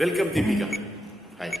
Welcome Deepika. Hi.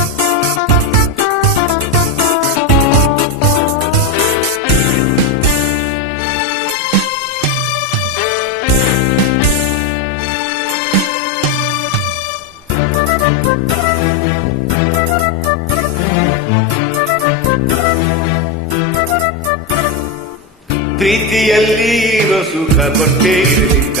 ಪ್ರೀತಿಯಲ್ಲಿ ಇರೋ ಸುಖ ಕೊಟ್ಟೇ ಇರಲಿಲ್ಲ.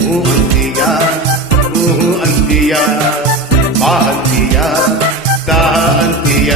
ಹೂ ಅಂತೀಯ, ಹೂ ಅಂತೀಯ, ಬಾ ಅಂತೀಯ, ತಾ ಅಂತೀಯ.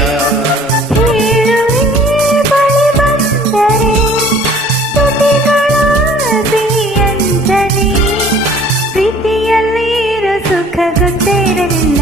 ಪ್ರೀತಿಯಲ್ಲಿ ಇರೋ ಸುಖ ಗೊತ್ತೇ ಇರಲಿಲ್ಲ.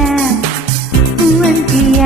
ಹೂ ಅಂತೀಯ,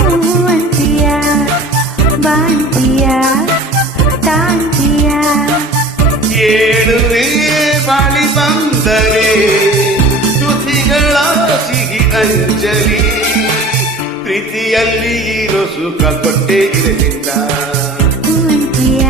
ಹೂ ಅಂತೀಯ, ಬಾ ಅಂತೀಯ, ಏಳುವೆ ಬಾಳಿ ಬಂದರೆ ತುದಿಗಳ ಸಿಹಿ ಅಂಜಲಿ. ಪ್ರೀತಿಯಲ್ಲಿ ಇರೋ ಸುಖ ಕೊಟ್ಟೇ ಇರಲಿಲ್ಲ. ಹೂ ಅಂತೀಯ,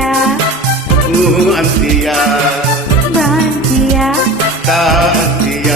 ಹೂ ಅಂತೀಯ, ಬಾ ಅಂತೀಯ, ತಾ ಅಂತೀಯ.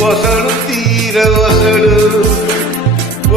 ಹೊಸಡು ತೀರ ಹೊಸಡು,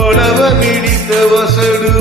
ಒಡವ ಬಿಡಿತ ಹೊಸಡು.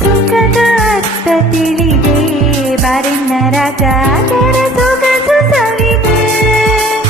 ಸುಖದ ಅರ್ಥ ತಿಳಿದೆ ಬಾರಿನ ರಾಜ ಸೊಗಸು ಸವಿದೆ.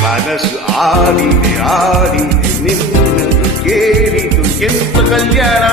ಮನಸ್ಸು ಆಡಿದೆ ಆಡಿದೆ ನಿನ್ನನ್ನು ಕೇಳಿದು ಕೆಂಪು ಕಲ್ಯಾಣ.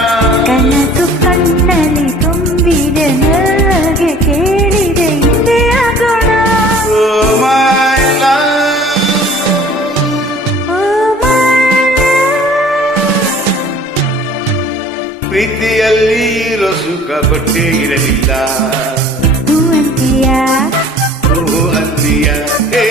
ಕನಸು ಕಣ್ಣಲ್ಲಿ ತುಂಬಿದೆ ನನಗೆ ಕೇಳಿದೆ ಹಿಂದೆ ಆಗೋಣ. ಪ್ರೀತಿಯಲ್ಲಿ ಇರೋ ಸುಖ ಕೊಟ್ಟೇ ಇರಲಿಲ್ಲ. ಹೂ ಅಂತೀಯ, ಹೂ ಅಂತೀಯ, ಹೇ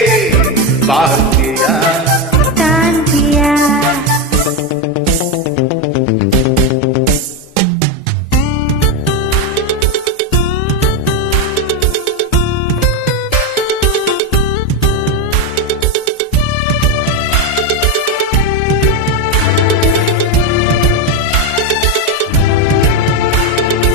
ಬಾ ಅಂತೀಯ. ತಾ ಅಂತೀಯ.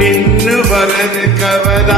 ನಿನ್ನು ಬರದ ಕವನ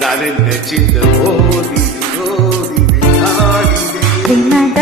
ನಾನೆಂದ ಚಿಂತ ಓದಿದೆ ಹಾಡಿದೆ. ಪ್ರೇಮದ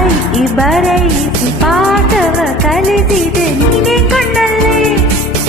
ಐ ಬರೆಯಿಸಿ ಪಾಠವ ಕಲಿಸಿದೆ ನೀನೆ ಕಣ್ಣಲ್ಲಿ.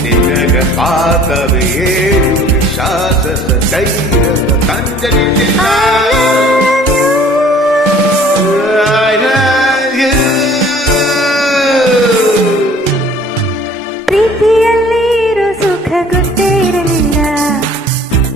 ನಿನಗ ಪಾತವೇ ಶಾಸಸ ಧೈರ್ಯದ ಕಂಜಲಿ. ಪ್ರೀತಿಯಲ್ಲಿ ಇರೋ ಸುಖ ಗೊತ್ತೇ ಇರಲಿಲ್ಲ.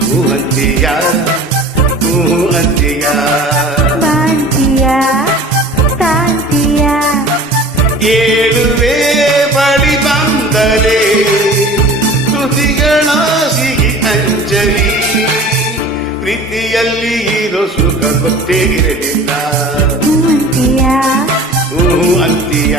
ಹೂ ಅಂತೀಯ, ಹೂ ಅಂತೀಯ, ಬಾ ಅಂತೀಯ, ತಾ ಅಂತೀಯ. ಏಳುವೆ ಬಳಿ ಬಂದರೆ ತುದಿಗಳ ಸಿಹಿ ಅಂಜಲಿ. ಪ್ರೀತಿಯಲ್ಲಿ ಇರೋ ಸುಖ ಗೊತ್ತೇ ಇರಲಿಲ್ಲ. ಹೂ ಅಂತೀಯ, ಹೂ ಅಂತೀಯ,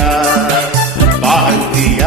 ಬಾ ಅಂತೀಯ.